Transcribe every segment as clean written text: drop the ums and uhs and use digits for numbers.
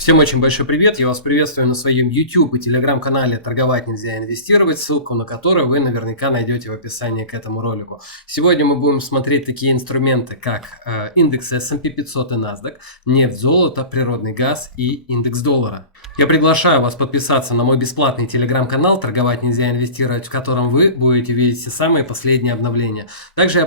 Всем очень большой привет, я вас приветствую на своем YouTube и Telegram канале «Торговать нельзя инвестировать», ссылку на который вы наверняка найдете в описании к этому ролику. Сегодня мы будем смотреть такие инструменты, как индексы S&P 500 и NASDAQ, нефть, золото, природный газ и индекс доллара. Я приглашаю вас подписаться на мой бесплатный Telegram канал «Торговать нельзя инвестировать», в котором вы будете видеть все самые последние обновления. Также я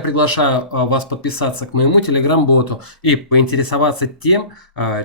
приглашаю вас подписаться к моему Telegram-боту и поинтересоваться тем,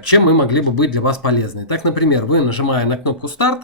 чем мы могли бы быть для вас полезны. Так, например, вы, нажимая на кнопку «Старт»,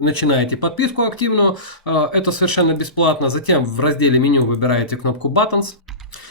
начинаете подписку активную, это совершенно бесплатно. Затем в разделе меню выбираете кнопку «Buttons».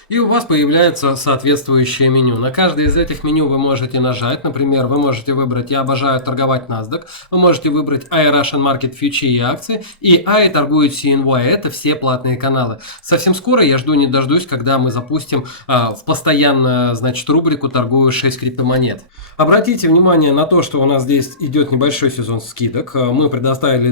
И у вас появляется соответствующее меню. На каждое из этих меню вы можете нажать. Например, вы можете выбрать «Я обожаю торговать NASDAQ». Вы можете выбрать «I Russian Market Future и акции». И «I торгует CNY». Это все платные каналы. Совсем скоро я жду не дождусь, когда мы запустим в постоянную, рубрику «Торгую 6 криптомонет». Обратите внимание на то, что у нас здесь идет небольшой сезон скидок. Мы предоставили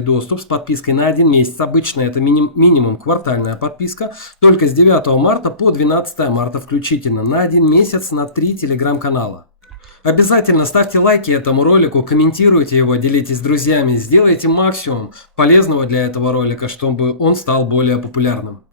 доступ с подпиской на 1 месяц. Обычно это минимум квартальная подписка. Только с 9 марта по 12 марта включительно. На 1 месяц на 3 телеграм-канала. Обязательно ставьте лайки этому ролику, комментируйте его, делитесь с друзьями. Сделайте максимум полезного для этого ролика, чтобы он стал более популярным.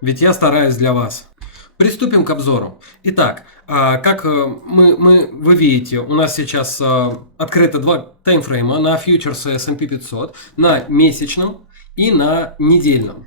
Ведь я стараюсь для вас. Приступим к обзору. Итак, как вы видите, у нас сейчас открыто два таймфрейма на фьючерсы S&P 500, на месячном и на недельном.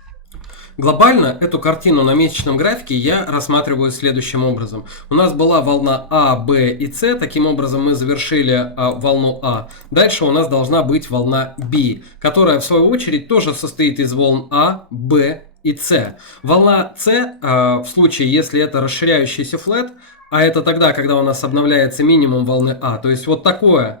Глобально эту картину на месячном графике я рассматриваю следующим образом. У нас была волна А, Б и С, таким образом мы завершили волну А. Дальше у нас должна быть волна Б, которая в свою очередь тоже состоит из волн А, Б и С. Волна С, в случае, если это расширяющийся флэт, а это тогда, когда у нас обновляется минимум волны А, то есть вот такое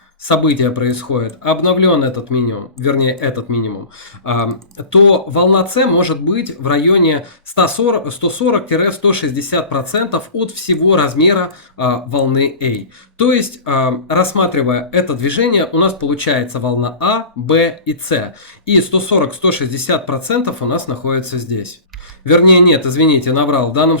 событие происходит, обновлен этот минимум, вернее этот минимум, то волна С может быть в районе 140-160% от всего размера волны А. То есть, рассматривая это движение, у нас получается волна А, Б и С. И 140-160% у нас находится здесь. Вернее, нет, извините, наврал. В данном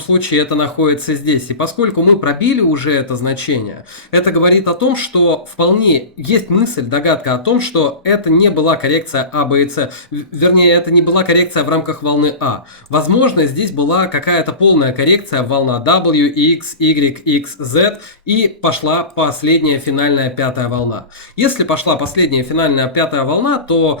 случае это находится здесь. И поскольку мы пробили уже это значение, это говорит о том, что вполне есть мысль, догадка о том, что это не была коррекция А, Б и С. Вернее, это не была коррекция в рамках волны А. Возможно, здесь была какая-то полная коррекция, волна W, X, Y, X, Z, и пошла последняя финальная пятая волна. Если пошла последняя финальная пятая волна, то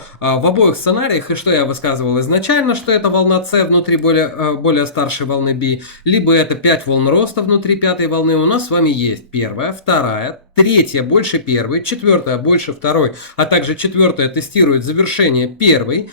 в обоих сценариях, и что я высказывал изначально, что это волна С внутри более старшей волны B, либо это 5 волн роста внутри пятой волны, у нас с вами есть первая, вторая, третья больше первой, четвертая больше второй, а также четвертая тестирует завершение первой,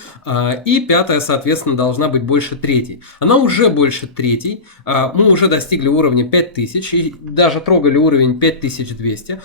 и пятая, соответственно, должна быть больше третьей. Она уже больше третьей, мы уже достигли уровня 5000 и даже трогали уровень 5200.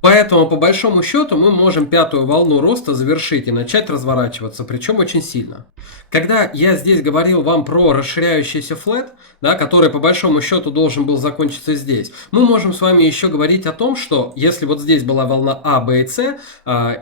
Поэтому, по большому счету, мы можем пятую волну роста завершить и начать разворачиваться, причем очень сильно. Когда я здесь говорил вам про расширяющийся флэт, да, который, по большому счету, должен был закончиться здесь, мы можем с вами еще говорить о том, что если вот здесь была волна А, Б и С,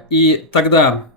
и тогда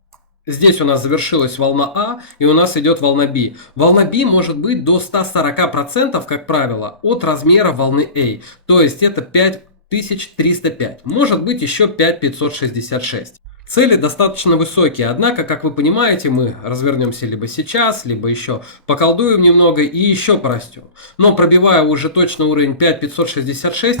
здесь у нас завершилась волна А, и у нас идет волна Б. Волна Б может быть до 140%, как правило, от размера волны А. То есть это 5305. Может быть еще 5566. Цели достаточно высокие, однако, как вы понимаете, мы развернемся либо сейчас, либо еще поколдуем немного и еще порастем. Но пробивая уже точно уровень 5566,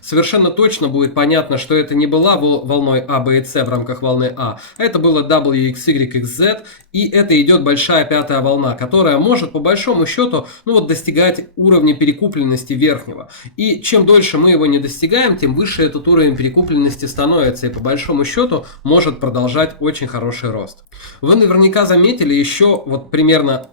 совершенно точно будет понятно, что это не была волной А, Б и С в рамках волны А, а это было W, X, Y, X, Z, и это идет большая пятая волна, которая может по большому счету достигать уровня перекупленности верхнего. И чем дольше мы его не достигаем, тем выше этот уровень перекупленности становится, и по большому счету может продолжать очень хороший рост. Вы наверняка заметили еще вот примерно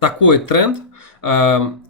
такой тренд.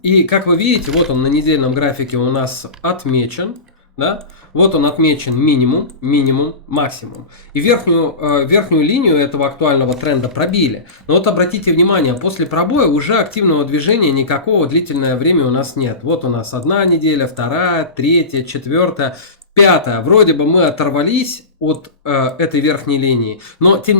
И как вы видите, вот он на недельном графике у нас отмечен. Да? Вот он отмечен минимум, минимум, максимум. И верхнюю линию этого актуального тренда пробили. Но вот обратите внимание, после пробоя уже активного движения никакого длительное время у нас нет. Вот у нас одна неделя, вторая, третья, четвертая. Пятое. Вроде бы мы оторвались от этой верхней линии, но тем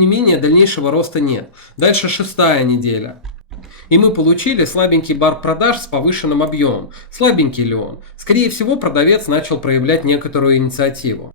не менее дальнейшего роста нет. Дальше шестая неделя. И мы получили слабенький бар продаж с повышенным объемом. Слабенький ли он? Скорее всего, продавец начал проявлять некоторую инициативу.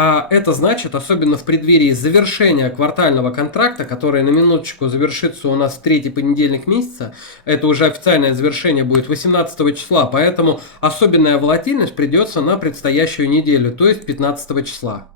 А это значит, особенно в преддверии завершения квартального контракта, который на минуточку завершится у нас в третий понедельник месяца, это уже официальное завершение будет 18 числа, поэтому особенная волатильность придется на предстоящую неделю, то есть 15 числа.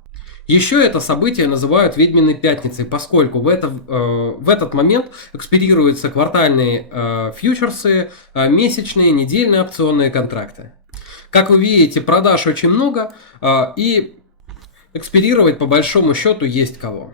Еще это событие называют ведьминой пятницей, поскольку в этот момент экспирируются квартальные фьючерсы, месячные, недельные опционные контракты. Как вы видите, продаж очень много, и экспирировать по большому счету есть кого.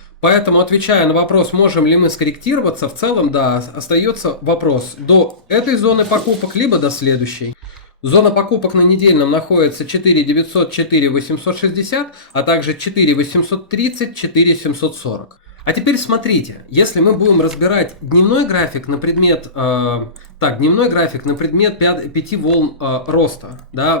Поэтому, отвечая на вопрос, можем ли мы скорректироваться, в целом, да, остается вопрос до этой зоны покупок, либо до следующей. Зона покупок на недельном находится 4900, 4860, а также 4830, 4740. А теперь смотрите, если мы будем разбирать дневной график на предмет, дневной график на предмет 5 волн роста, да,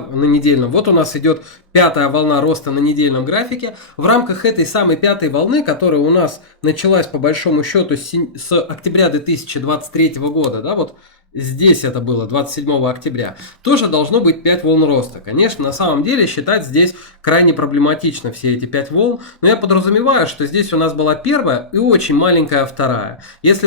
на недельном. Вот у нас идет пятая волна роста на недельном графике. В рамках этой самой пятой волны, которая у нас началась по большому счету с октября 2023 года, да, вот здесь это было 27 октября, тоже должно быть 5 волн роста. Конечно, на самом деле считать здесь крайне проблематично все эти 5 волн, но я подразумеваю, что здесь у нас была первая и очень маленькая вторая. Если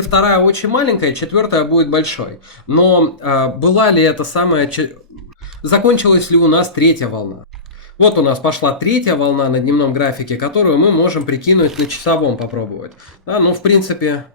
вторая очень маленькая, четвертая будет большой. Но была ли это самая... Закончилась ли у нас третья волна? Вот у нас пошла третья волна на дневном графике, которую мы можем прикинуть на часовом попробовать. Да, ну, в принципе,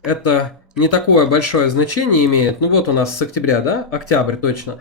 это не такое большое значение имеет. Ну вот у нас с октября, да, октябрь точно.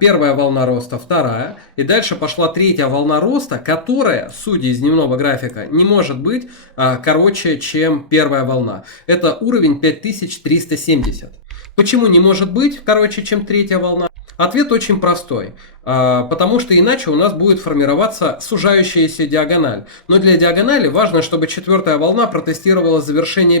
Первая волна роста, вторая. И дальше пошла третья волна роста, которая, судя из дневного графика, не может быть короче, чем первая волна. Это уровень 5370. Почему не может быть короче, чем третья волна? Ответ очень простой, потому что иначе у нас будет формироваться сужающаяся диагональ. Но для диагонали важно, чтобы четвертая волна протестировала завершение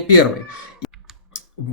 первой.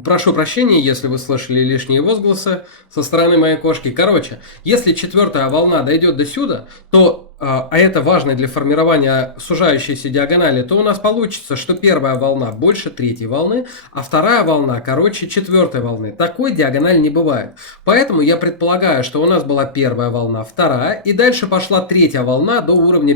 Прошу прощения, если вы слышали лишние возгласы со стороны моей кошки. Короче, если четвертая волна дойдет до сюда, то, а это важно для формирования сужающейся диагонали, то у нас получится, что первая волна больше третьей волны, а вторая волна короче четвертой волны. Такой диагональ не бывает. Поэтому я предполагаю, что у нас была первая волна, вторая, и дальше пошла третья волна до уровня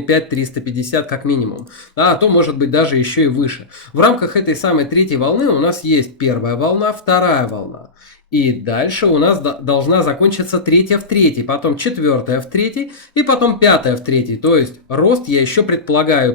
5350 как минимум. А то может быть даже еще и выше. В рамках этой самой третьей волны у нас есть первая волна, вторая волна. И дальше у нас должна закончиться третья в третьей, потом четвертая в третьей и потом пятая в третьей. То есть рост я еще предполагаю,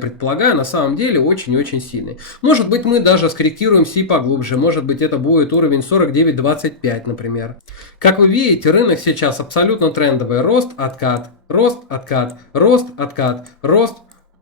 на самом деле очень-очень сильный. Может быть мы даже скорректируемся и поглубже, может быть это будет уровень 49.25, например. Как вы видите, рынок сейчас абсолютно трендовый. Рост, откат, рост, откат, рост, откат, рост.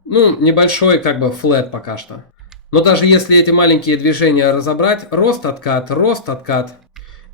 Ну, небольшой как бы флэт пока что. Но даже если эти маленькие движения разобрать, рост, откат, рост, откат.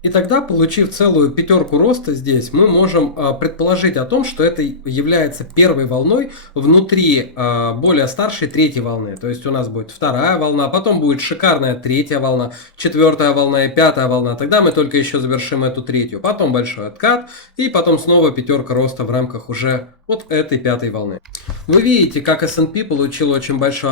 И тогда, получив целую пятерку роста здесь, мы можем предположить о том, что это является первой волной внутри более старшей третьей волны. То есть у нас будет вторая волна, потом будет шикарная третья волна, четвертая волна и пятая волна. Тогда мы только еще завершим эту третью. Потом большой откат и потом снова пятерка роста в рамках уже вот этой пятой волны. Вы видите, как S&P получил очень большой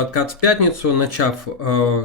откат в пятницу, начав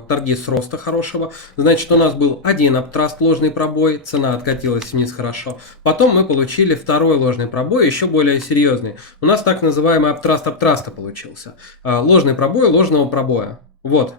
торги с роста хорошего. Значит, у нас был один аптраст, ложный пробой, цена откатилась вниз хорошо. Потом мы получили второй ложный пробой, еще более серьезный. У нас так называемый аптраст аптраста получился. Ложный пробой ложного пробоя. Вот.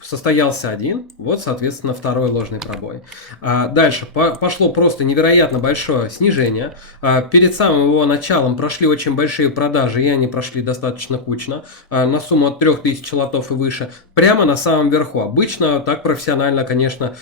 Состоялся один, вот, соответственно, второй ложный пробой. Дальше пошло просто невероятно большое снижение. Перед самым его началом прошли очень большие продажи, и они прошли достаточно кучно, на сумму от 3000 лотов и выше, прямо на самом верху. Обычно так профессионально, конечно,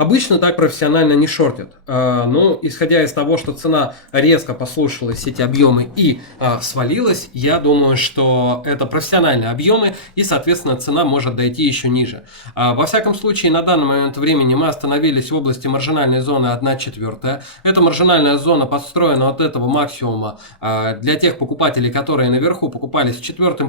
не шортят. Но исходя из того, что цена резко послушалась эти объемы и свалилась, я думаю, что это профессиональные объемы и, соответственно, цена может дойти еще ниже. Во всяком случае, на данный момент времени мы остановились в области маржинальной зоны 1/4. Эта маржинальная зона подстроена от этого максимума для тех покупателей, которые наверху покупались с четвертым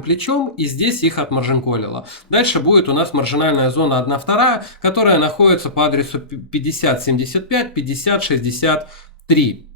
плечом, и здесь их отмаржинколило. Дальше будет у нас маржинальная зона 1/2, которая находится по адресу 50.75, 50.63.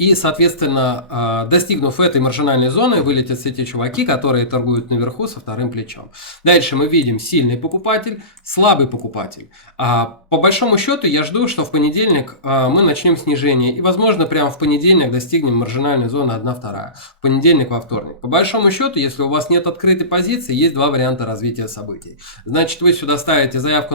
И, соответственно, достигнув этой маржинальной зоны, вылетят все те чуваки, которые торгуют наверху со вторым плечом. Дальше мы видим сильный покупатель, слабый покупатель. По большому счету я жду, что в понедельник мы начнем снижение. И, возможно, прямо в понедельник достигнем маржинальной зоны 1/2. В понедельник, во вторник. По большому счету, если у вас нет открытой позиции, есть два варианта развития событий. Значит, вы сюда ставите заявку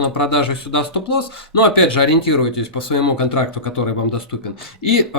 на продажу, сюда стоп-лосс. Но, опять же, ориентируйтесь по своему контракту, который вам доступен. И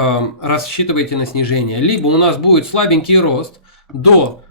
рассчитывайте на снижение. Либо у нас будет слабенький рост до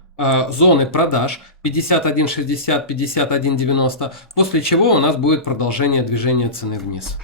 зоны продаж 51.60, 51.90, после чего у нас будет продолжение движения цены вниз.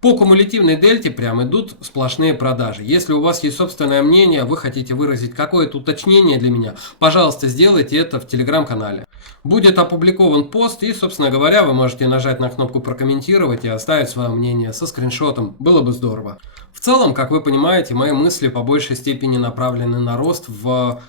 По кумулятивной дельте прям идут сплошные продажи. Если у вас есть собственное мнение, вы хотите выразить какое-то уточнение для меня, пожалуйста, сделайте это в телеграм-канале. Будет опубликован пост и, собственно говоря, вы можете нажать на кнопку «Прокомментировать» и оставить свое мнение со скриншотом. Было бы здорово. В целом, как вы понимаете, мои мысли по большей степени направлены на рост в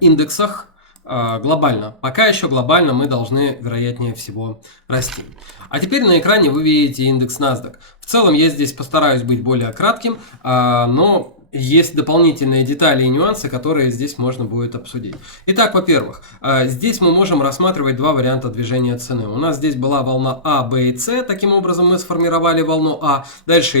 индексах, глобально. Пока еще глобально мы должны, вероятнее всего, расти. А теперь на экране вы видите индекс NASDAQ. В целом я здесь постараюсь быть более кратким, но есть дополнительные детали и нюансы, которые здесь можно будет обсудить. Итак, во-первых, здесь мы можем рассматривать два варианта движения цены. У нас здесь была волна А, Б и С, таким образом мы сформировали волну А. Дальше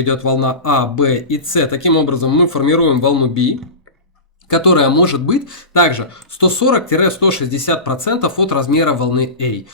идет волна А, Б и С, таким образом мы формируем волну Б, которая может быть также 140-160% от размера волны A.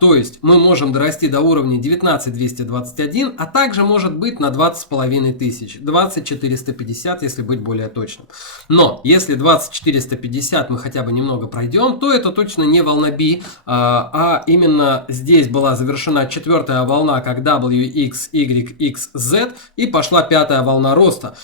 То есть мы можем дорасти до уровня 19221, а также может быть на 20,5 тысяч, 20450, если быть более точным. Но если 20450 мы хотя бы немного пройдем, то это точно не волна B, а именно здесь была завершена четвертая волна, как WX, Y, X, Z, и пошла пятая волна роста,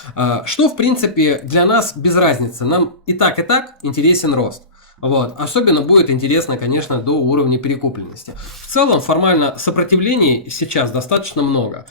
что в принципе для нас без разницы. Нам и так интересен рост. Вот. Особенно будет интересно, конечно, до уровня перекупленности. В целом, формально сопротивлений сейчас достаточно много.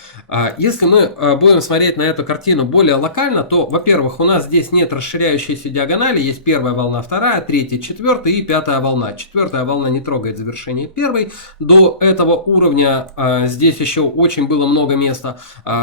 Если мы будем смотреть на эту картину более локально, то, во-первых, у нас здесь нет расширяющейся диагонали. Есть первая волна, вторая, третья, четвертая и пятая волна. Четвертая волна не трогает завершение первой. До этого уровня здесь еще очень было много места,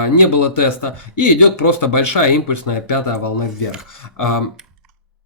не было теста. И идет просто большая импульсная пятая волна вверх.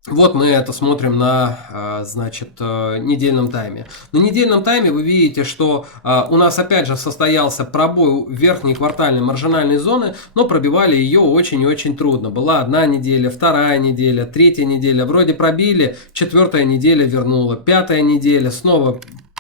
Вот мы это смотрим на, значит, недельном тайме. На недельном тайме вы видите, что у нас опять же состоялся пробой верхней квартальной маржинальной зоны, но пробивали ее очень и очень трудно. Была одна неделя, вторая неделя, третья неделя, вроде пробили, четвертая неделя вернула, пятая неделя снова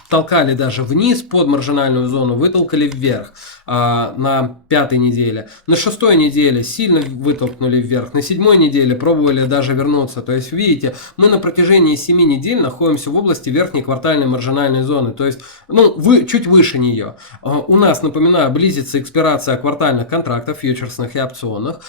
толкали даже вниз под маржинальную зону, вытолкали вверх на пятой неделе. На шестой неделе сильно вытолкнули вверх. На седьмой неделе пробовали даже вернуться. То есть, видите, мы на протяжении 7 недель находимся в области верхней квартальной маржинальной зоны. То есть, ну, чуть выше нее. У нас, напоминаю, близится экспирация квартальных контрактов, фьючерсных и опционных.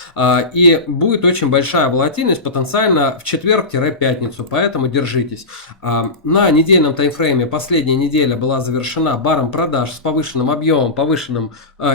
И будет очень большая волатильность потенциально в четверг-пятницу. Поэтому держитесь. На недельном таймфрейме последняя неделя была завершена баром продаж с повышенным объемом,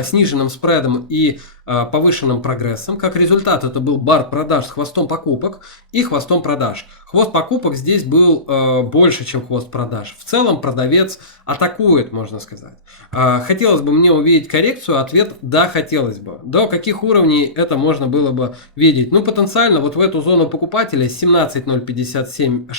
сниженным спредом и повышенным прогрессом. Как результат, это был бар продаж с хвостом покупок и хвостом продаж. Хвост покупок здесь был больше, чем хвост продаж. В целом продавец атакует, можно сказать. Хотелось бы мне увидеть коррекцию. Ответ – да, хотелось бы. До каких уровней это можно было бы видеть? Ну, потенциально вот в эту зону покупателя 17.057,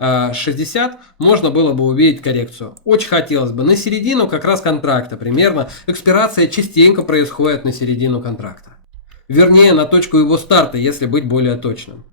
16.460 можно было бы увидеть коррекцию. Очень хотелось бы. На середину как раз контракта примерно. Экспирация частенько происходит на середину контракта. Вернее, на точку его старта, если быть более точным.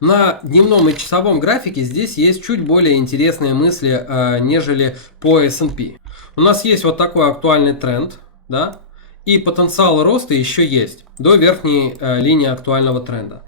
На дневном и часовом графике здесь есть чуть более интересные мысли, нежели по S&P. У нас есть вот такой актуальный тренд, да, и потенциал роста еще есть до верхней линии актуального тренда.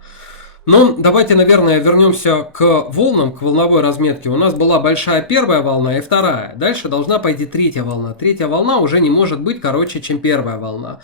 Но давайте, наверное, вернемся к волнам, к волновой разметке. У нас была большая первая волна и вторая. Дальше должна пойти третья волна. Третья волна уже не может быть короче, чем первая волна.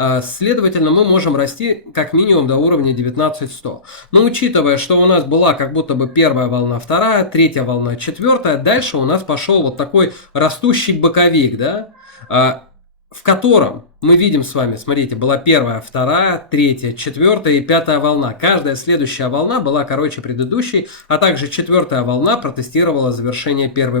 Следовательно, мы можем расти как минимум до уровня 19100. Но учитывая, что у нас была как будто бы первая волна, вторая, третья волна, четвертая, дальше у нас пошел вот такой растущий боковик, да, в котором мы видим с вами, смотрите, была первая, вторая, третья, четвертая и пятая волна. Каждая следующая волна была короче предыдущей, а также четвертая волна протестировала завершение первой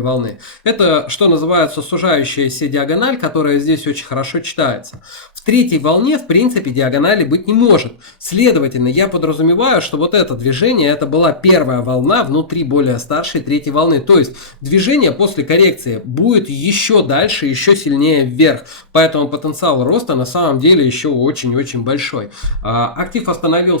волны. Это, что называется, сужающаяся диагональ, которая здесь очень хорошо читается. В третьей волне, в принципе, диагонали быть не может. Следовательно, я подразумеваю, что вот это движение, это была первая волна внутри более старшей третьей волны. То есть, движение после коррекции будет еще дальше, еще сильнее вверх. Поэтому потенциал роста на самом деле еще очень-очень большой. Актив остановил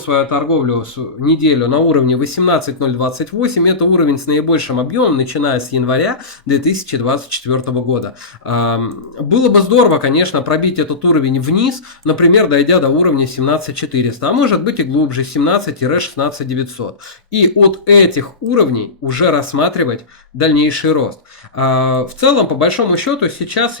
свою торговлю неделю на уровне 18028. Это уровень с наибольшим объемом, начиная с января 2024 года. Было бы здорово, конечно, пробить этот уровень вниз, например, дойдя до уровня 17400, а может быть и глубже, 17-16900. И от этих уровней уже рассматривать дальнейший рост. В целом, по большому счету, сейчас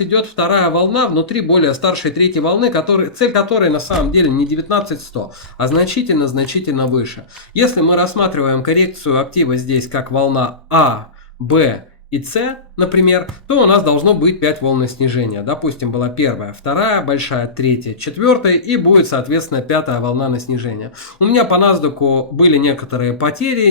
идет вторая волна внутри более старшей третьей волны, цель которой на самом деле не 19100, а значительно выше. Если мы рассматриваем коррекцию актива здесь как волна А, Б и С, например, то у нас должно быть 5 волн снижения. Допустим, была первая, вторая, большая, третья, четвертая и будет, соответственно, пятая волна на снижение. У меня по NASDAQ были некоторые потери,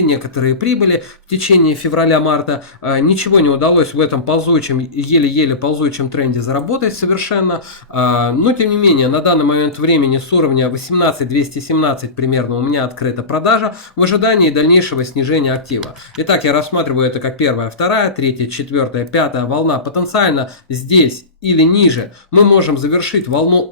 некоторые прибыли в течение февраля-марта. Ничего не удалось в этом ползучем, еле-еле ползучем тренде заработать совершенно. Но, тем не менее, на данный момент времени с уровня 18217 примерно у меня открыта продажа в ожидании дальнейшего снижения актива. Итак, я рассматриваю это как первая, вторая, третья, четвертая, пятая волна. Потенциально здесь или ниже мы можем завершить волну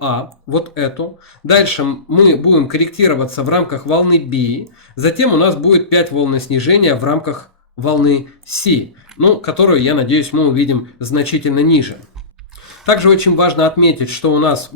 А, вот эту. Дальше мы будем корректироваться в рамках волны B. Затем у нас будет 5 волн снижения в рамках волны C, которую, я надеюсь, мы увидим значительно ниже. Также очень важно отметить, что у нас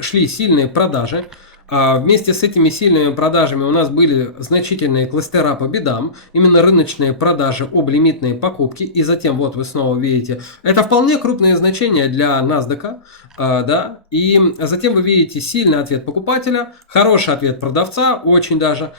шли сильные продажи. Вместе с этими сильными продажами у нас были значительные кластера по бедам, именно рыночные продажи, облимитные покупки, и затем вот вы снова видите, это вполне крупные значения для NASDAQ, да, и затем вы видите сильный ответ покупателя, хороший ответ продавца, очень даже,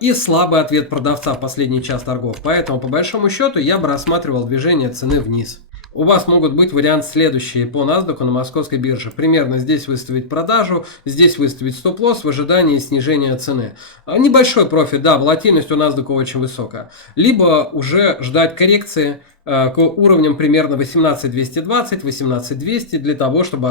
и слабый ответ продавца в последний час торгов, поэтому по большому счету я бы рассматривал движение цены вниз. У вас могут быть варианты следующие по NASDAQ на московской бирже. Примерно здесь выставить продажу, здесь выставить стоп-лосс в ожидании снижения цены. Небольшой профит, да, волатильность у NASDAQ очень высокая. Либо уже ждать коррекции к уровням примерно 18220, 18200 для того, чтобы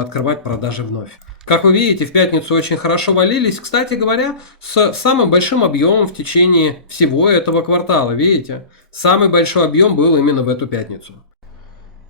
открывать продажи вновь. Как вы видите, в пятницу очень хорошо валились, кстати говоря, с самым большим объемом в течение всего этого квартала. Видите, самый большой объем был именно в эту пятницу.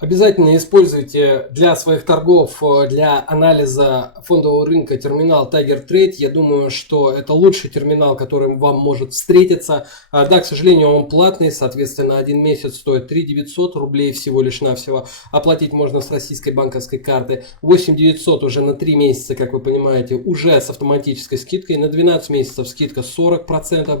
Обязательно используйте для своих торгов, для анализа фондового рынка терминал Tiger Trade. Я думаю, что это лучший терминал, который вам может встретиться. Да, к сожалению, он платный, соответственно, один месяц стоит 3900 рублей всего лишь навсего. Оплатить можно с российской банковской карты. 8900 уже на 3 месяца, как вы понимаете, уже с автоматической скидкой. На 12 месяцев скидка 40%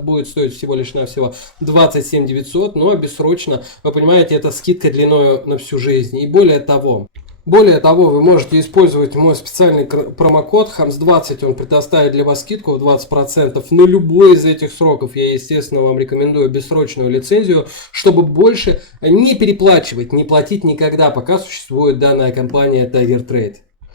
будет стоить всего лишь навсего 27 900. Но бессрочно, вы понимаете, это скидка длиной на всю жизнь. И более того, вы можете использовать мой специальный промокод HAMS20, он предоставит для вас скидку в 20% на любой из этих сроков. Я, естественно, вам рекомендую бессрочную лицензию, чтобы больше не переплачивать, не платить никогда, пока существует данная компания Tiger Trade.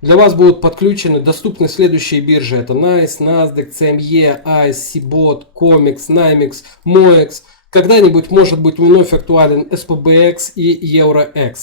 Для вас будут подключены доступны следующие биржи. Это NYSE, NASDAQ, CME, ICE, CBOT, COMEX, NYMEX, MOEX. Когда-нибудь может быть вновь актуален SPBX и EuroX.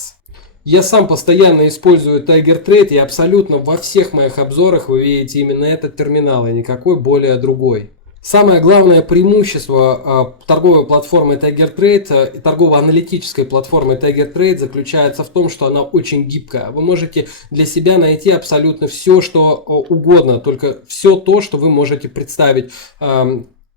Я сам постоянно использую Tiger Trade и абсолютно во всех моих обзорах вы видите именно этот терминал и никакой более другой. Самое главное преимущество торговой платформы Tiger Trade, торгово-аналитической платформы Tiger Trade заключается в том, что она очень гибкая. Вы можете для себя найти абсолютно все, что угодно, только все то, что вы можете представить.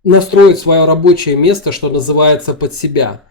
Настроить свое рабочее место, что называется, под себя.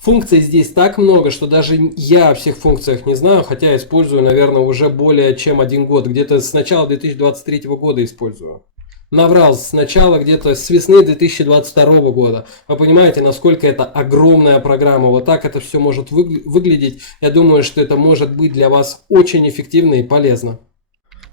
Функций здесь так много, что даже я о всех функциях не знаю, хотя использую, наверное, уже более чем 1 год. Где-то с начала 2023 года использую. Наврал, с начала где-то с весны 2022 года. Вы понимаете, насколько это огромная программа. Вот так это все может выглядеть. Я думаю, что это может быть для вас очень эффективно и полезно.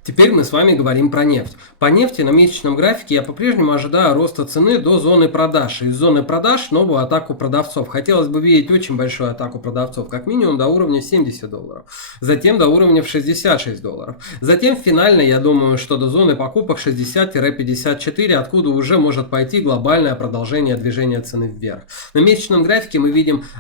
Теперь мы с вами говорим про нефть. По нефти на месячном графике я по-прежнему ожидаю роста цены до зоны продаж. Из зоны продаж новую атаку продавцов. Хотелось бы видеть очень большую атаку продавцов, как минимум до уровня $70. Затем до уровня в $66. Затем финально, я думаю, что до зоны покупок 60-54, откуда уже может пойти глобальное продолжение движения цены вверх. На месячном графике мы видим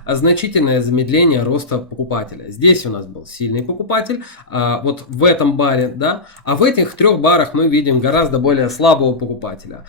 значительное замедление роста покупателя. Здесь у нас был сильный покупатель, вот в этом баре, да, а в этих 3 барах мы видим гораздо более слабого покупателя.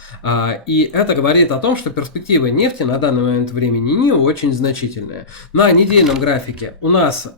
И это говорит о том, что перспективы нефти на данный момент времени не очень значительные. На недельном графике у нас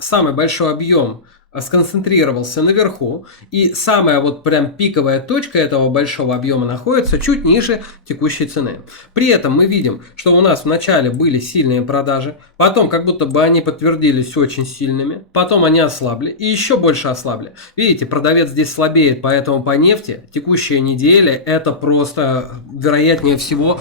самый большой объем сконцентрировался наверху, и самая вот прям пиковая точка этого большого объема находится чуть ниже текущей цены. При этом мы видим, что у нас вначале были сильные продажи, потом как будто бы они подтвердились очень сильными, потом они ослабли и еще больше ослабли. Видите, продавец здесь слабеет, поэтому по нефти текущая неделя это просто вероятнее всего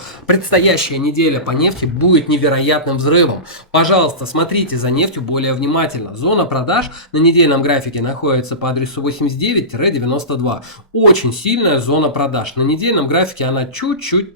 предстоящая неделя по нефти будет невероятным взрывом. Пожалуйста, смотрите за нефтью более внимательно. Зона продаж на недельном графике находится по адресу 89-92. Очень сильная зона продаж. На недельном графике она чуть-чуть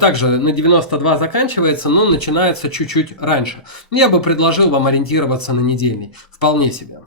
также на 92 заканчивается, но начинается чуть-чуть раньше. Я бы предложил вам ориентироваться на недельный. Вполне себе.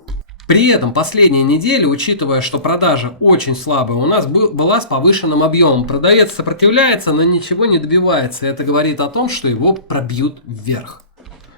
При этом последняя неделя, учитывая, что продажа очень слабая, у нас была с повышенным объемом. Продавец сопротивляется, но ничего не добивается. Это говорит о том, что его пробьют вверх.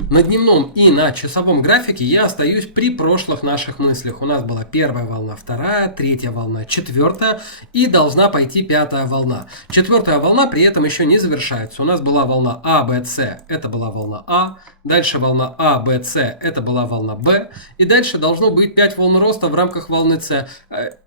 На дневном и на часовом графике я остаюсь при прошлых наших мыслях. У нас была первая волна, вторая, третья волна, четвертая и должна пойти пятая волна. Четвертая волна при этом еще не завершается. У нас была волна А, Б, С, это была волна А. Дальше волна А, Б, С, это была волна Б. И дальше должно быть 5 волн роста в рамках волны С.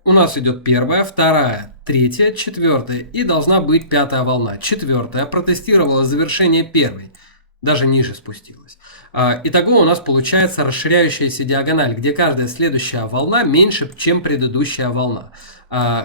У нас идет первая, вторая, третья, четвертая и должна быть пятая волна. Четвертая протестировала завершение первой. Даже ниже спустилась. Итого у нас получается расширяющаяся диагональ, где каждая следующая волна меньше, чем предыдущая волна.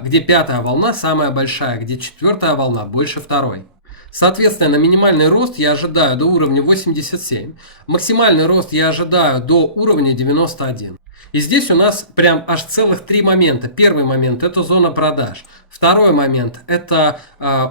Где пятая волна самая большая, где четвертая волна больше второй. Соответственно, минимальный рост я ожидаю до уровня 87. Максимальный рост я ожидаю до уровня 91. И здесь у нас прям аж целых 3 момента. Первый момент это зона продаж. Второй момент это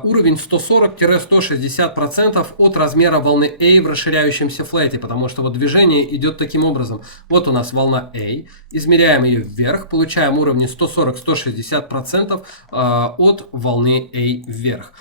уровень 140-160% от размера волны A в расширяющемся флете. Потому что вот движение идет таким образом. Вот у нас волна A. Измеряем ее вверх. Получаем уровни 140-160% от волны A вверх.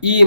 И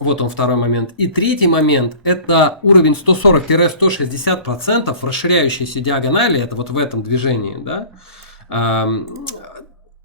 вот он второй момент. И третий момент это уровень 140-160% в расширяющейся диагонали, это вот в этом движении, да,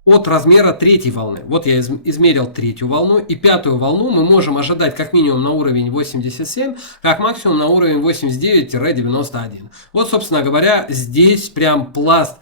от размера третьей волны. Вот я измерил третью волну и пятую волну мы можем ожидать как минимум на уровень 87, как максимум на уровень 89-91. Вот, собственно говоря, здесь прям пласт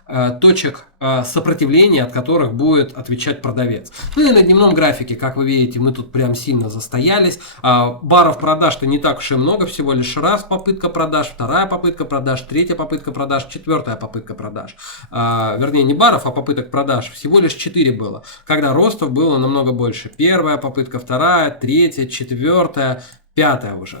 точек сопротивления, от которых будет отвечать продавец. Ну и на дневном графике, как вы видите, мы тут прям сильно застоялись. Баров продаж-то не так уж и много, всего лишь раз попытка продаж, вторая попытка продаж, третья попытка продаж, четвертая попытка продаж. Вернее, не баров, а попыток продаж. Всего лишь 4 было, когда ростов было намного больше. Первая попытка, вторая, третья, четвертая, пятая уже.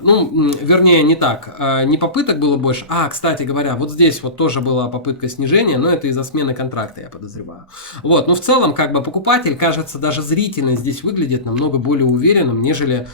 Ну, вернее, не так. Не попыток было больше. Кстати говоря, вот здесь вот тоже была попытка снижения, но это из-за смены контракта, я подозреваю. Вот, но в целом, как бы покупатель, кажется, даже зрительно здесь выглядит намного более уверенным, нежели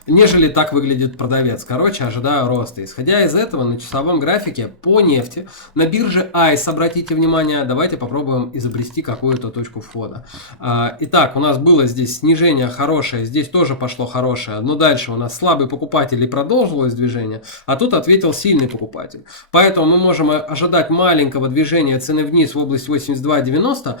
так выглядит продавец. Короче, ожидаю роста. Исходя из этого, на часовом графике по нефти на бирже ICE, обратите внимание, давайте попробуем изобрести какую-то точку входа. Итак, у нас было здесь снижение хорошее, здесь тоже пошло хорошее, но дальше у нас слабый покупатель и продолжилось движение, а тут ответил сильный покупатель. Поэтому мы можем ожидать маленького движения цены вниз в область 82.90,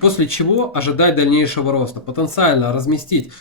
после чего ожидать дальнейшего роста. Потенциально разместить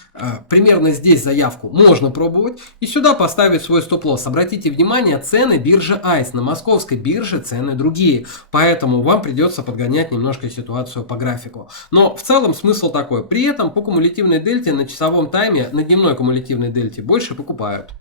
примерно здесь заявку можно пробовать и сюда поставить свой стоп-лосс. Обратите внимание, цены биржи ICE. На московской бирже цены другие, поэтому вам придется подгонять немножко ситуацию по графику. Но в целом смысл такой. При этом по кумулятивной дельте на часовом тайме, на дневной кумулятивной дельте больше покупают.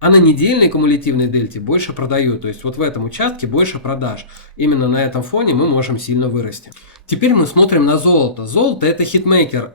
А на недельной кумулятивной дельте больше продают. То есть вот в этом участке больше продаж. Именно на этом фоне мы можем сильно вырасти. Теперь мы смотрим на золото. Золото это хитмейкер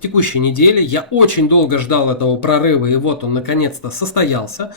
текущей недели. Я очень долго ждал этого прорыва, и вот он наконец-то состоялся.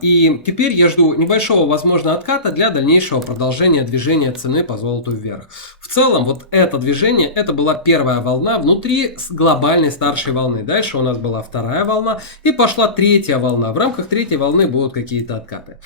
И теперь я жду небольшого, возможно, отката для дальнейшего продолжения движения цены по золоту вверх. В целом, вот это движение, это была первая волна внутри глобальной старшей волны. Дальше у нас была вторая волна и пошла третья волна. В рамках третьей волны будут какие-то откаты.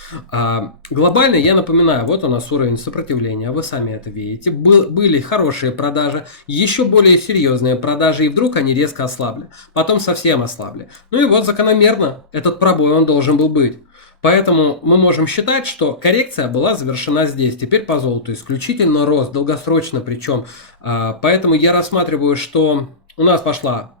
Глобально, я напоминаю, вот у нас уровень сопротивления, вы сами это видите. Были хорошие продажи, еще более серьезные продажи, и вдруг они резко ослабли. Потом совсем ослабли. Ну и вот закономерно этот пробой он должен был быть. Поэтому мы можем считать, что коррекция была завершена здесь. Теперь по золоту исключительно рост, долгосрочно причем. Поэтому я рассматриваю, что у нас пошла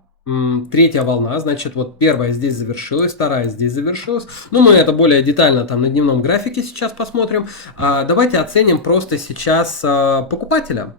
третья волна, значит, вот первая здесь завершилась, вторая здесь завершилась. Ну, мы это более детально там на дневном графике сейчас посмотрим. Давайте оценим просто сейчас покупателя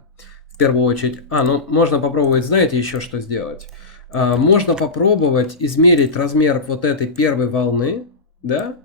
в первую очередь. Ну, можно попробовать, знаете, еще что сделать? Можно попробовать измерить размер вот этой первой волны, да?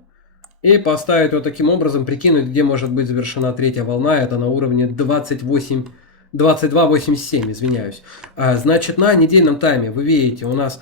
И поставить вот таким образом, прикинуть, где может быть завершена третья волна. Это на уровне 22.87, извиняюсь. Значит, на недельном тайме вы видите, у нас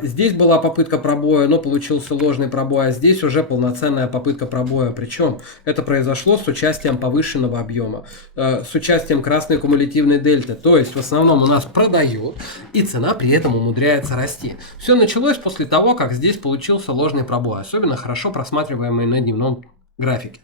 здесь была попытка пробоя, но получился ложный пробой, а здесь уже полноценная попытка пробоя. Причем это произошло с участием повышенного объема, с участием красной кумулятивной дельты. То есть в основном у нас продают, и цена при этом умудряется расти. Все началось после того, как здесь получился ложный пробой, особенно хорошо просматриваемый на дневном графике.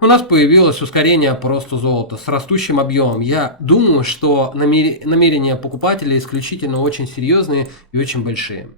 У нас появилось ускорение по росту золота с растущим объемом. Я думаю, что намерения покупателей исключительно очень серьезные и очень большие.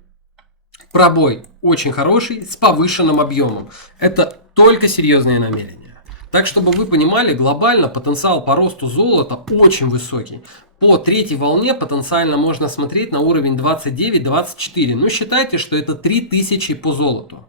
Пробой очень хороший с повышенным объемом. Это только серьезные намерения. Так, чтобы вы понимали, глобально потенциал по росту золота очень высокий. По третьей волне потенциально можно смотреть на уровень 29-24. Ну, считайте, что это 3000 по золоту.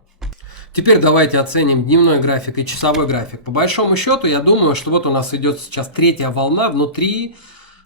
Теперь давайте оценим дневной график и часовой график. По большому счету, я думаю, что вот у нас идет сейчас третья волна внутри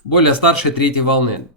более старшей третьей волны.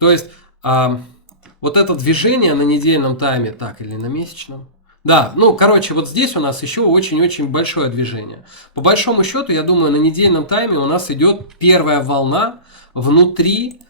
То есть, вот это движение на недельном тайме, так, или на месячном? Да, ну, короче, вот здесь у нас еще очень-очень большое движение. По большому счету, я думаю, на недельном тайме у нас идет первая волна внутри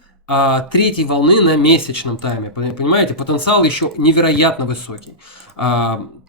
третьей волны на месячном тайме. Понимаете, потенциал еще невероятно высокий.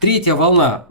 Третья волна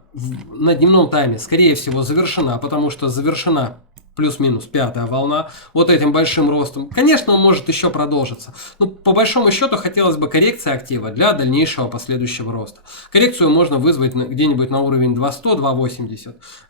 на дневном тайме, скорее всего, завершена, потому что завершена плюс-минус пятая волна вот этим большим ростом. Конечно, он может еще продолжиться. Но по большому счету хотелось бы коррекция актива для дальнейшего последующего роста. Коррекцию можно вызвать где-нибудь на уровень 2.100,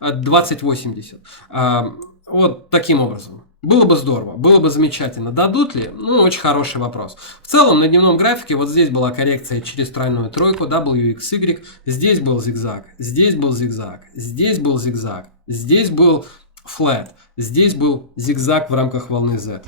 2.80, 20.80. Вот таким образом. Было бы здорово, было бы замечательно. Дадут ли? Ну, очень хороший вопрос. В целом, на дневном графике вот здесь была коррекция через тройную тройку, WXY. Здесь был зигзаг, здесь был зигзаг, здесь был зигзаг, здесь был флэт, здесь был зигзаг в рамках волны Z.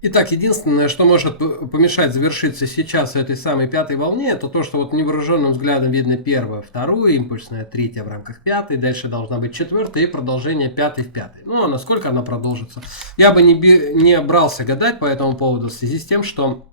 Итак, единственное, что может помешать завершиться сейчас этой самой пятой волне, это то, что вот невооруженным взглядом видно первую, вторую, импульсная третья в рамках пятой, дальше должна быть четвертая и продолжение пятой в пятой. Ну, а насколько она продолжится? Я бы не брался гадать по этому поводу в связи с тем, что...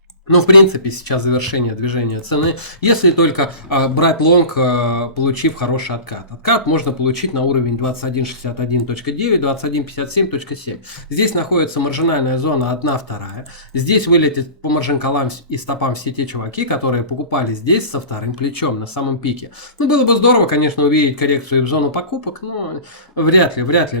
Ну, в принципе, сейчас завершение движения цены, если только брать лонг, получив хороший откат. Откат можно получить на уровень 21.61.9, 21.57.7. Здесь находится маржинальная зона 1/2. Здесь вылетит по маржин-колам и стопам все те чуваки, которые покупали здесь со вторым плечом на самом пике. Ну, было бы здорово, конечно, увидеть коррекцию в зону покупок, но вряд ли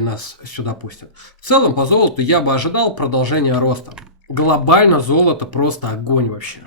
нас сюда пустят. В целом, по золоту я бы ожидал продолжения роста. Глобально золото просто огонь вообще.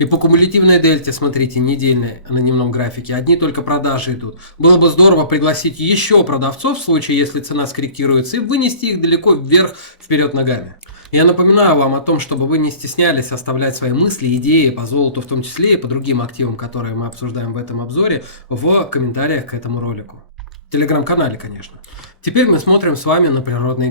И по кумулятивной дельте, смотрите, недельной на дневном графике, одни только продажи идут. Было бы здорово пригласить еще продавцов в случае, если цена скорректируется, и вынести их далеко вверх, вперед ногами. Я напоминаю вам о том, чтобы вы не стеснялись оставлять свои мысли, идеи по золоту в том числе и по другим активам, которые мы обсуждаем в этом обзоре, в комментариях к этому ролику. В телеграм-канале, конечно. Теперь мы смотрим с вами на природный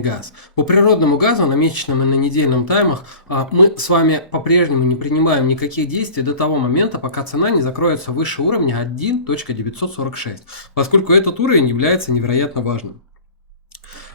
газ. По природному газу на месячном и на недельном таймах мы с вами по-прежнему не принимаем никаких действий до того момента, пока цена не закроется выше уровня 1.946, поскольку этот уровень является невероятно важным.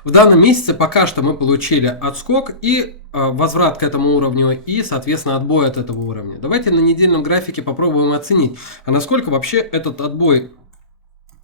В данном месяце пока что мы получили отскок и возврат к этому уровню и, соответственно, отбой от этого уровня. Давайте на недельном графике попробуем оценить, насколько вообще этот отбой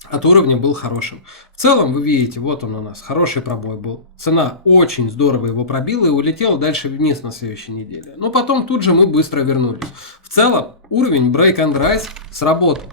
от уровня был хорошим. В целом, вы видите, вот он у нас, хороший пробой был. Цена очень здорово его пробила и улетела дальше вниз на следующей неделе. Но потом тут же мы быстро вернулись. В целом, уровень Break and Rise сработал.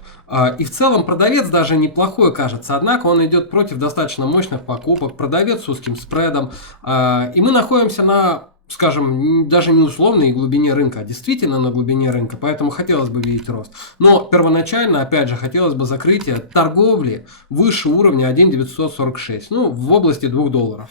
И в целом продавец даже неплохой кажется, однако он идет против достаточно мощных покупок, продавец с узким спредом. И мы находимся на, скажем, даже не условной глубине рынка, а действительно на глубине рынка, поэтому хотелось бы видеть рост. Но первоначально, опять же, хотелось бы закрытие торговли выше уровня 1.946, ну, в области $2.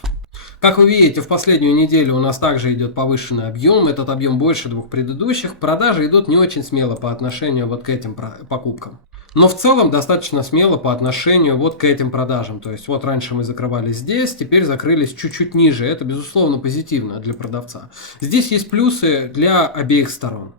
Как вы видите, в последнюю неделю у нас также идет повышенный объем, этот объем больше двух предыдущих, продажи идут не очень смело по отношению вот к этим покупкам. Но в целом достаточно смело по отношению вот к этим продажам. То есть вот раньше мы закрывались здесь, теперь закрылись чуть-чуть ниже. Это безусловно позитивно для продавца. Здесь есть плюсы для обеих сторон.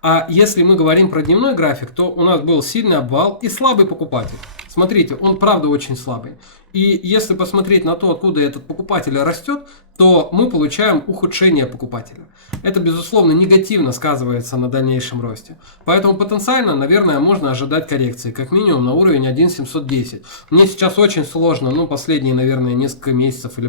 А если мы говорим про дневной график, то у нас был сильный обвал и слабый покупатель. Смотрите, он правда очень слабый. И если посмотреть на то, откуда этот покупатель растет, то мы получаем ухудшение покупателя. Это, безусловно, негативно сказывается на дальнейшем росте. Поэтому потенциально, наверное, можно ожидать коррекции, как минимум на уровень 1.710. Мне сейчас очень сложно, последние, наверное, несколько месяцев или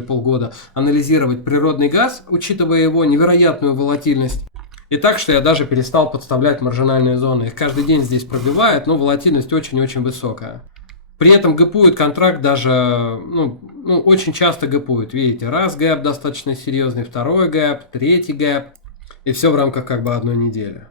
полгода анализировать природный газ, учитывая его невероятную волатильность. И так, что я даже перестал подставлять маржинальные зоны. Их каждый день здесь пробивает, но волатильность очень-очень высокая. При этом гэпует контракт даже, очень часто гэпует. Видите, раз гэп достаточно серьезный, второй гэп, третий гэп. И все в рамках одной недели.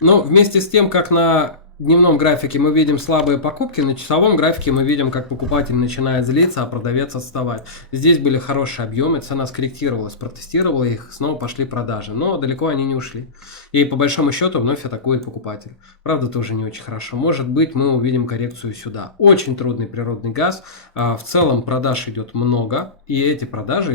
Но вместе с тем, как на дневном графике мы видим слабые покупки, на часовом графике мы видим, как покупатель начинает злиться, а продавец отставать. Здесь были хорошие объемы, цена скорректировалась, протестировала их, снова пошли продажи, но далеко они не ушли. И по большому счету вновь атакует покупатель. Правда, тоже не очень хорошо. Может быть, мы увидим коррекцию сюда. Очень трудный природный газ. В целом продаж идет много, и эти продажи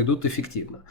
идут эффективно.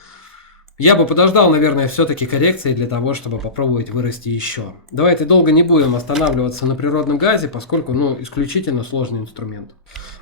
Я бы подождал, наверное, все-таки коррекции для того, чтобы попробовать вырасти еще. Давайте долго не будем останавливаться на природном газе, поскольку, исключительно сложный инструмент.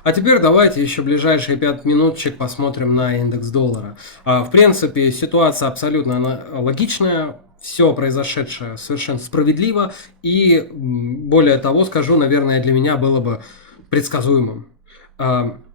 А теперь давайте еще ближайшие 5 минуточек посмотрим на индекс доллара. В принципе, ситуация абсолютно логичная. Все произошедшее совершенно справедливо. И более того, скажу, наверное, для меня было бы предсказуемым.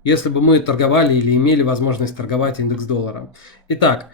Если бы мы торговали или имели возможность торговать индекс доллара. Итак,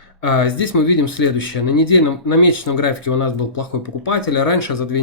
здесь мы видим следующее. На месячном графике у нас был плохой покупатель. Раньше за 2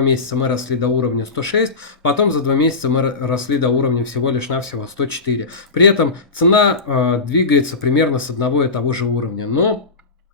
месяца мы росли до уровня 106, потом за 2 месяца мы росли до уровня всего лишь навсего 104. При этом цена двигается примерно с одного и того же уровня. Но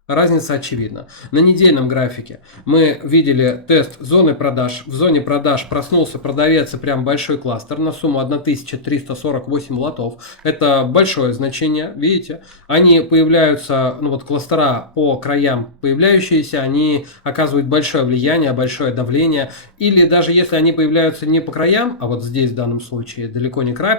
разница очевидна. На недельном графике мы видели тест зоны продаж. В зоне продаж проснулся продавец и прям большой кластер на сумму 1348 лотов. Это большое значение, видите? Они появляются, кластера по краям появляющиеся, они оказывают большое влияние, большое давление. Или даже если они появляются не по краям, а вот здесь в данном случае далеко не край,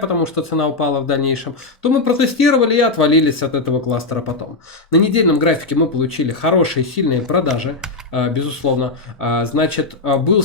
потому что цена упала в дальнейшем, то мы протестировали и отвалились от этого кластера потом. На недельном графике мы получили хорошие, сильные продажи, безусловно. Значит, был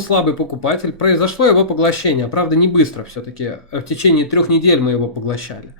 слабый покупатель, произошло его поглощение. Правда, не быстро все-таки. В течение 3 недель мы его поглощали.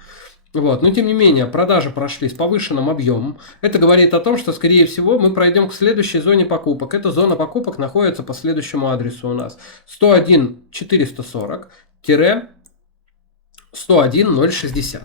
Но тем не менее, продажи прошли с повышенным объемом. Это говорит о том, что, скорее всего, мы пройдем к следующей зоне покупок. Эта зона покупок находится по следующему адресу у нас. 101.440-101.060.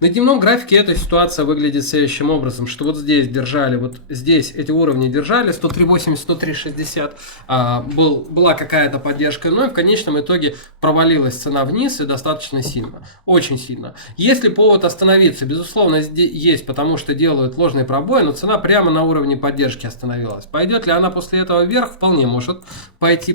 На дневном графике эта ситуация выглядит следующим образом, что вот здесь эти уровни держали, 103.80, 103.60, была какая-то поддержка, но и в конечном итоге провалилась цена вниз и достаточно сильно, очень сильно. Если повод остановиться, безусловно, здесь есть, потому что делают ложный пробой, но цена прямо на уровне поддержки остановилась. Пойдет ли она после этого вверх? Вполне может пойти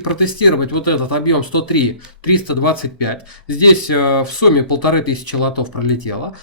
протестировать вот этот объем 103.325. Здесь в сумме 1500 лотов пролетело.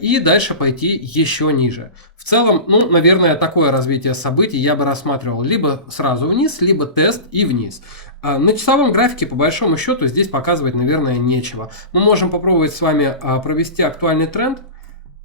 И дальше пойти еще ниже. В целом, наверное, такое развитие событий я бы рассматривал либо сразу вниз, либо тест и вниз. На часовом графике, по большому счету, здесь показывать, наверное, нечего. Мы можем попробовать с вами провести актуальный тренд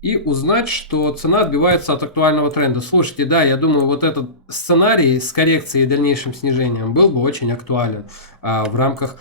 и узнать, что цена отбивается от актуального тренда. Слушайте, да, я думаю, вот этот сценарий с коррекцией и дальнейшим снижением был бы очень актуален в рамках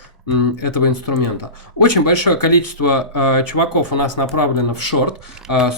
этого инструмента. Очень большое количество чуваков у нас направлено в шорт.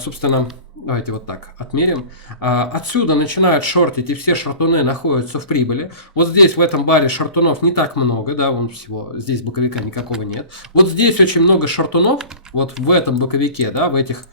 Собственно, Давайте вот так отмерим. Отсюда начинают шортить, и все шортуны находятся в прибыли. Вот здесь, в этом баре, шортунов не так много, да, вон всего, здесь боковика никакого нет. Вот здесь очень много шортунов, вот в этом боковике, да, в этих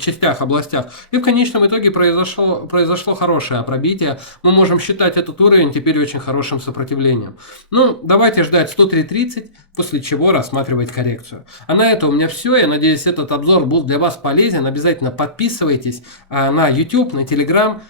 частях, областях. И в конечном итоге произошло хорошее пробитие. Мы можем считать этот уровень теперь очень хорошим сопротивлением. Ну, давайте ждать 103.30, после чего рассматривать коррекцию. А на это у меня все. Я надеюсь, этот обзор был для вас полезен. Обязательно подписывайтесь на YouTube, на Telegram,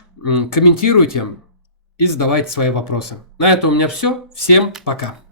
комментируйте и задавайте свои вопросы. На это у меня все. Всем пока.